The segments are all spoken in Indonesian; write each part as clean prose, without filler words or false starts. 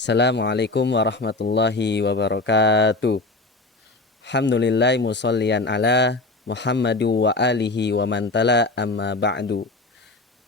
Assalamualaikum warahmatullahi wabarakatuh. Alhamdulillah musollian ala Muhammadu wa alihi wa mantala amma ba'du.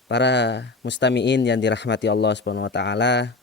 Para mustami'in yang dirahmati Allah Subhanahu wa taala,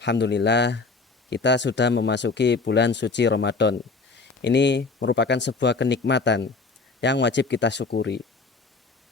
alhamdulillah kita sudah memasuki bulan suci Ramadan. Ini merupakan sebuah kenikmatan yang wajib kita syukuri.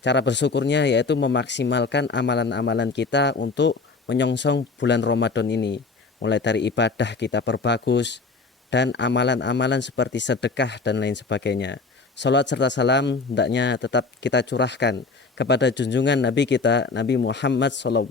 Cara bersyukurnya yaitu memaksimalkan amalan-amalan kita untuk menyongsong bulan Ramadan ini. Mulai dari ibadah kita perbagus dan amalan-amalan seperti sedekah dan lain sebagainya. Salat serta salam hendaknya tetap kita curahkan kepada junjungan Nabi kita, Nabi Muhammad SAW.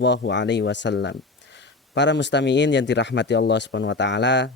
Para mustami'in yang dirahmati Allah Subhanahu wa taala,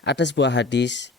ada sebuah hadis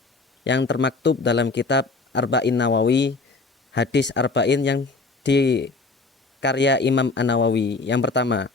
yang termaktub dalam kitab Arba'in Nawawi, hadis Arba'in yang di karya Imam An-Nawawi. Yang pertama,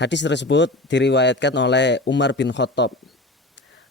hadis tersebut diriwayatkan oleh Umar bin Khattab.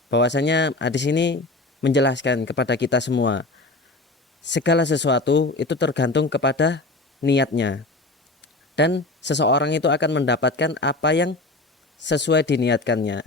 Bahwasanya hadis ini menjelaskan kepada kita semua, segala sesuatu itu tergantung kepada niatnya. Dan seseorang itu akan mendapatkan apa yang sesuai diniatkannya.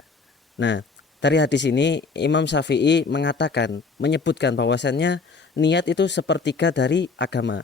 Nah, dari hadis ini Imam Syafi'i menyebutkan bahwasannya niat itu sepertiga dari agama.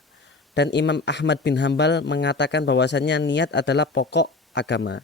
Dan Imam Ahmad bin Hambal mengatakan bahwasannya niat adalah pokok agama.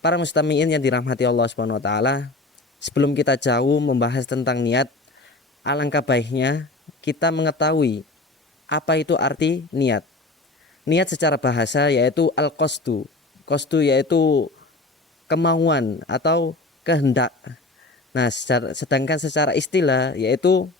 Para mustami'in yang dirahmati Allah Subhanahu wa taala, sebelum kita jauh membahas tentang niat, alangkah baiknya kita mengetahui apa itu arti niat. Niat secara bahasa yaitu al-qasdu. Qasdu yaitu kemauan atau kehendak. Nah, sedangkan secara istilah yaitu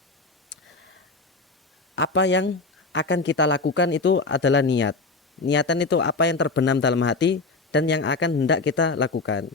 apa yang akan kita lakukan itu adalah niat. Niatan itu apa yang terbenam dalam hati dan yang akan hendak kita lakukan.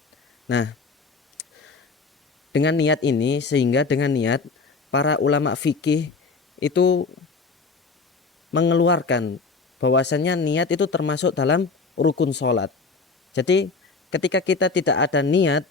Nah, dengan niat ini, sehingga dengan niat para ulama fikih itu mengeluarkan bahwasannya niat itu termasuk dalam rukun sholat. Jadi ketika kita tidak ada niat,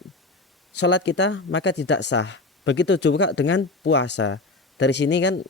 sholat kita maka tidak sah. Begitu juga dengan puasa. Dari sini kan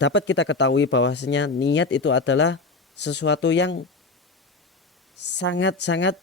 dapat kita ketahui bahwasanya niat itu adalah sesuatu yang sangat-sangat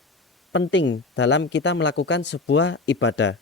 penting dalam kita melakukan sebuah ibadah.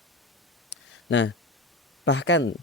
Nah, bahkan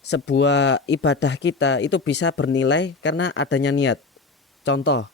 sebuah ibadah kita itu bisa bernilai karena adanya niat. Contoh,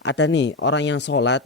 ada nih orang yang sholat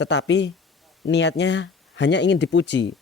tetapi niatnya hanya ingin dipuji.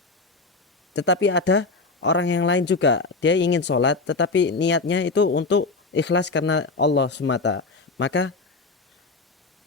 Tetapi ada orang yang lain juga, dia ingin sholat tetapi niatnya itu untuk ikhlas karena Allah semata. Maka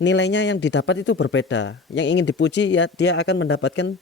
nilainya yang didapat itu berbeda. Yang ingin dipuji ya dia akan mendapatkan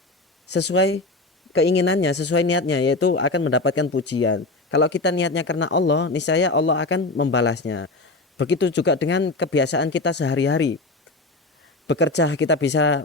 sesuai keinginannya, sesuai niatnya, yaitu akan mendapatkan pujian. Kalau kita niatnya karena Allah, niscaya Allah akan membalasnya. Begitu juga dengan kebiasaan kita sehari-hari. Bekerja kita bisa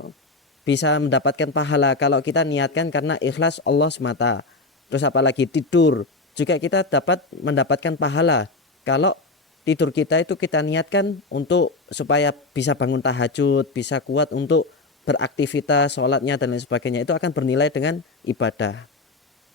mendapatkan pahala kalau kita niatkan karena ikhlas Allah semata. Terus apalagi tidur juga kita dapat mendapatkan pahala kalau tidur kita itu kita niatkan untuk supaya bisa bangun tahajud, bisa kuat untuk beraktivitas, sholatnya dan lain sebagainya, itu akan bernilai dengan ibadah.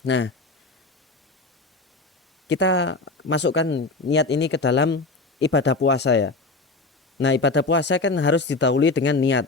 Nah, kita masukkan niat ini ke dalam ibadah puasa ya. Nah, ibadah puasa kan harus didahului dengan niat.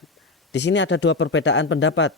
Di sini ada dua perbedaan pendapat.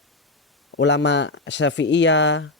Ulama Syafi'iyah,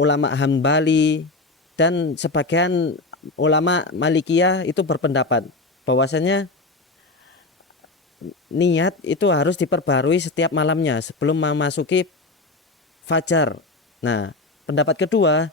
ulama Hambali, dan sebagian ulama Malikiyah itu berpendapat bahwasanya niat itu harus diperbarui setiap malamnya sebelum memasuki fajar. Nah, pendapat kedua,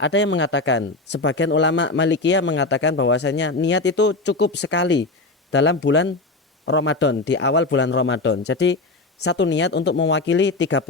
ada yang mengatakan, sebagian ulama Malikiyah mengatakan bahwasanya niat itu cukup sekali dalam bulan Ramadan, di awal bulan Ramadan. Jadi satu niat untuk mewakili 30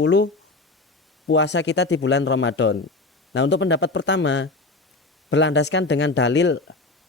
puasa kita di bulan Ramadan. Nah, untuk pendapat pertama berlandaskan dengan dalil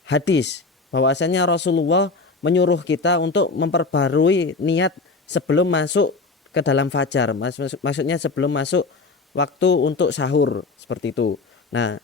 hadis bahwasanya Rasulullah menyuruh kita untuk memperbarui niat sebelum masuk ke dalam fajar. Maksudnya sebelum masuk waktu untuk sahur, seperti itu. Nah,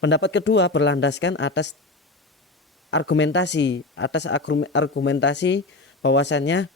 pendapat kedua berlandaskan atas argumentasi bahwasanya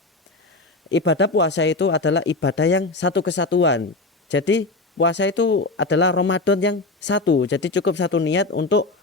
ibadah puasa itu adalah ibadah yang satu kesatuan. Jadi puasa itu adalah Ramadan yang satu. Jadi cukup satu niat untuk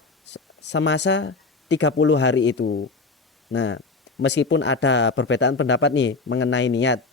semasa 30 hari itu. Nah, meskipun ada perbedaan pendapat nih mengenai niat.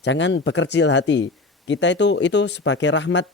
Jangan berkecil hati. Kita itu sebagai rahmat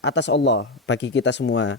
atas Allah bagi kita semua.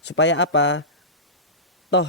Supaya apa? Toh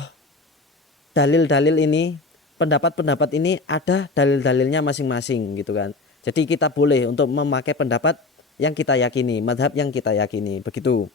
dalil-dalil ini, pendapat-pendapat ini ada dalil-dalilnya masing-masing gitu kan. Jadi kita boleh untuk memakai pendapat yang kita yakini, madhab yang kita yakini. Begitu.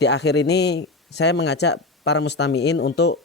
Di akhir ini saya mengajak para mustamiin untuk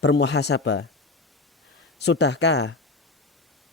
bermuhasabah. Sudahkah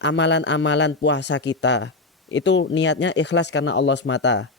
amalan-amalan puasa kita itu niatnya ikhlas karena Allah semata,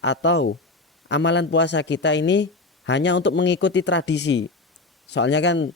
atau amalan puasa kita ini hanya untuk mengikuti tradisi? Soalnya kan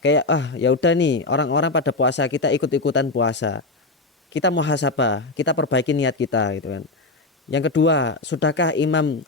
kayak ya udah nih orang-orang pada puasa kita ikut-ikutan puasa. Kita muhasabah, kita perbaiki niat kita gitu kan. Yang kedua, sudahkah imam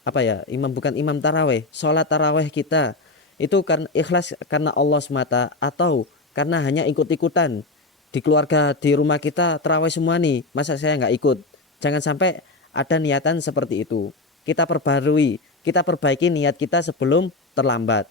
taraweh, sholat taraweh kita itu kan ikhlas karena Allah semata, atau karena hanya ikut-ikutan? Di keluarga, di rumah kita taraweh semua nih, masa saya nggak ikut? Jangan sampai ada niatan seperti itu. Kita perbarui, kita perbaiki niat kita sebelum terlambat.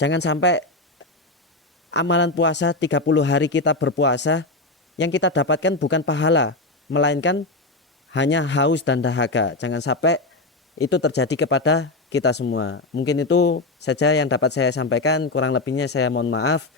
Jangan sampai amalan puasa 30 hari kita berpuasa, yang kita dapatkan bukan pahala, melainkan hanya haus dan dahaga. Jangan sampai itu terjadi kepada kita semua. Mungkin itu saja yang dapat saya sampaikan, kurang lebihnya saya mohon maaf.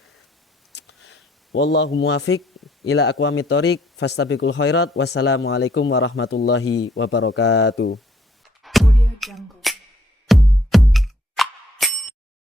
Wallahu muwafiq ila aqwamit thoriq, fastabiqul khairat. Wassalamualaikum warahmatullahi wabarakatuh.